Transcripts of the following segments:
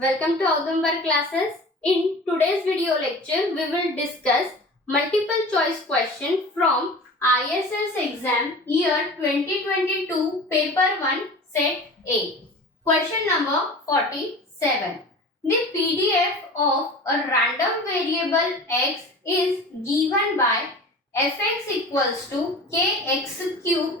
welcome to Audumbar classes. In today's video lecture, we will discuss multiple choice question from ISS exam year 2022 paper 1 set A. Question number 47. The PDF of a random variable x is given by fx equals to kx cube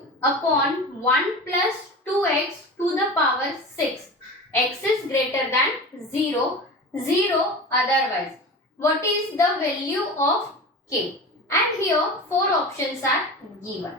upon 1 plus 2x to the power 6. X is greater than 0, 0 otherwise. What is the value of k? And here 4 options are given.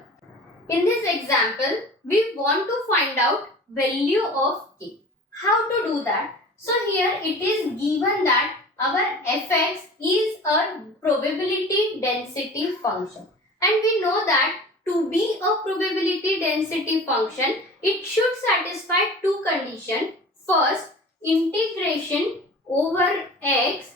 In this example, we want to find out value of k. How to do that? So here it is given that our fx is a probability density function. And we know that to be a probability density function, it should satisfy two conditions. First, integration over x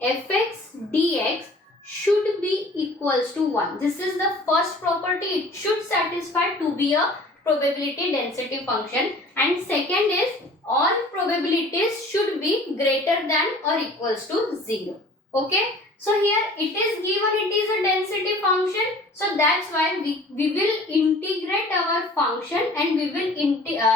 fx dx should be equals to 1. This is the first property. It should satisfy to be a probability density function. And second is all probabilities should be greater than or equals to 0. Okay. So here it is given it is a density function. So that's why we will integrate our function and we will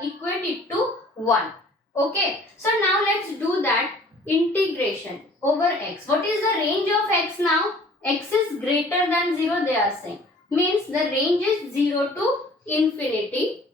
equate it to 1. Okay, so now let's do that integration over x. What is the range of x now? X is greater than 0 they are saying. Means the range is 0 to infinity.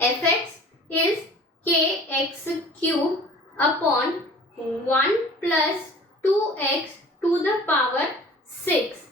Fx is kx cube upon 1 plus 2x to the power 6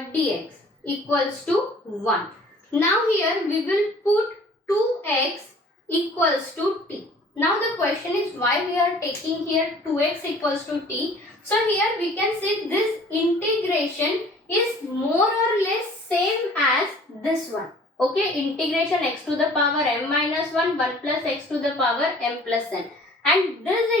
dx equals to 1. Now here we will put 2x equals to t. Now the question is why we are taking here 2x equals to t. So here we can say this integration is more or less same as this one. Okay, integration x to the power m minus 1 plus x to the power m plus n. And this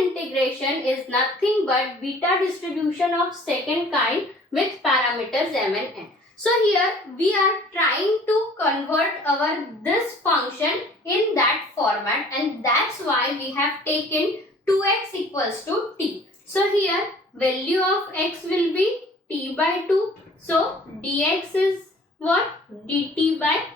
integration is nothing but beta distribution of second kind with parameters m and n. So here we are trying to convert our this function in that format, and that's why we have taken 2x equals to t. So here value of x will be t by 2. So dx is what? dt by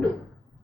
2.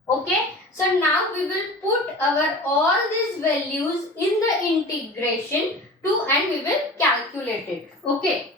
Okay. So now we will put our all these values in the integration and we will calculate it. Okay.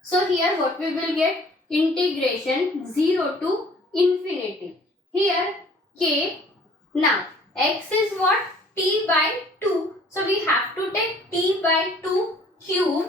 So here what we will get? Integration 0 to infinity. Here k. Now x is what? T by 2. So we have to take t by 2 cube.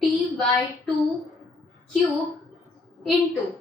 T by 2 cube into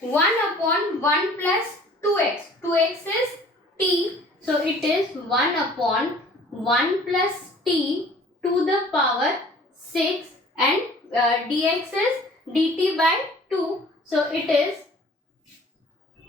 1 upon 1 plus 2x. 2x is t. So it is 1 upon 1 plus t to the power 6 and dx is dt by 2. So it is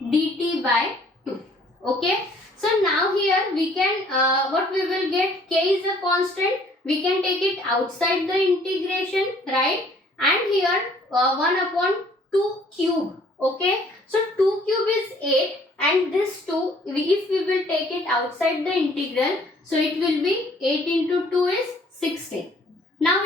dt by 2. Okay. So now here we can what we will get? K is a constant. We can take it outside the integration, right? And here 1 upon 2 cube. Okay. So 2 cube is 8 and this 2 if we will take it outside the integral, so it will be 8 into 2 is 16. Now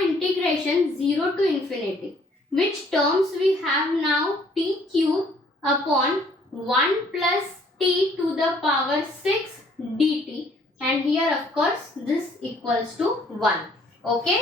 integration 0 to infinity. Which terms we have now? T cube upon 1 plus t to the power 6 dt, and here of course this equals to 1. Okay.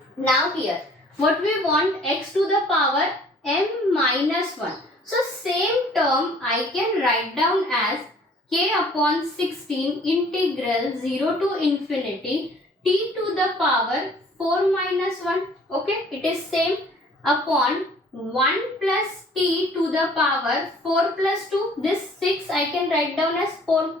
Now here what we want? X to the power m minus 1. So same term I can write down as k upon 16 integral 0 to infinity t to the power 4 minus 1. Okay, it is same upon 1 plus t to the power 4 plus 2. This 6 I can write down as 4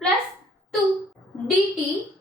plus 2 dt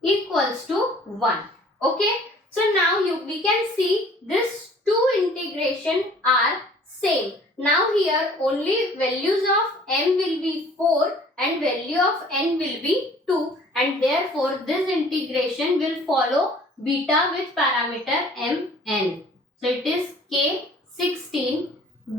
equals to 1. Okay, so now we can see this two integration are same. Now here only values of m will be 4 and value of n will be 2, and therefore this integration will follow beta with parameter m n. So it is k 16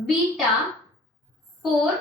beta 4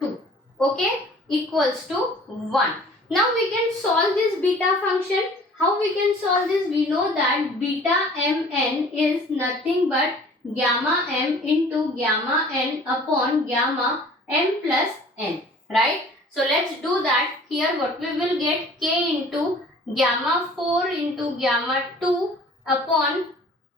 2. Okay, equals to 1. Now we can solve this beta function. How we can solve this? We know that beta mn is nothing but gamma m into gamma n upon gamma m plus n, right? So let's do that. Here what we will get, k into gamma 4 into gamma 2 upon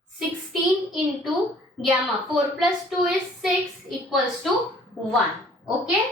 16 into gamma 4 plus 2 is 6 equals to 1. Okay.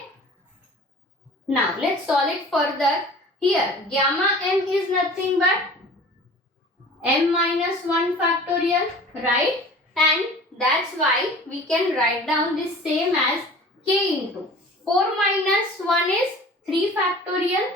Now let's solve it further. Here gamma m is nothing but m minus 1 factorial, right? And that's why we can write down this same as k into 4 minus 1 is 3 factorial,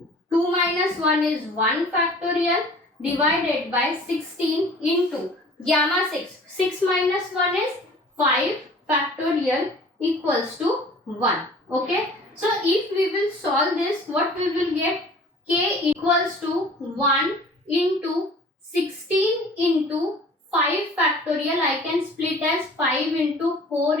2 minus 1 is 1 factorial divided by 16 into gamma 6. 6 minus 1 is 5 factorial equals to 1. Okay. So if we will solve this, what we will get? K equals to 1 into 16 into 5 factorial. I can split as 5 into 4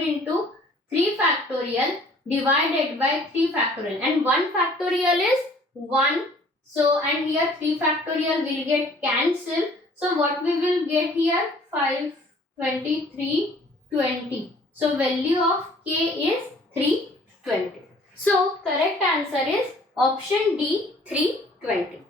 into 3 factorial divided by 3 factorial. And 1 factorial is 1. So, and here 3 factorial will get cancelled. So, what we will get here? 5, 23, 20. So, value of k is 320. So, correct answer is option D, 320.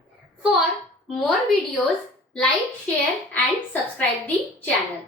For more videos, like, share and subscribe the channel.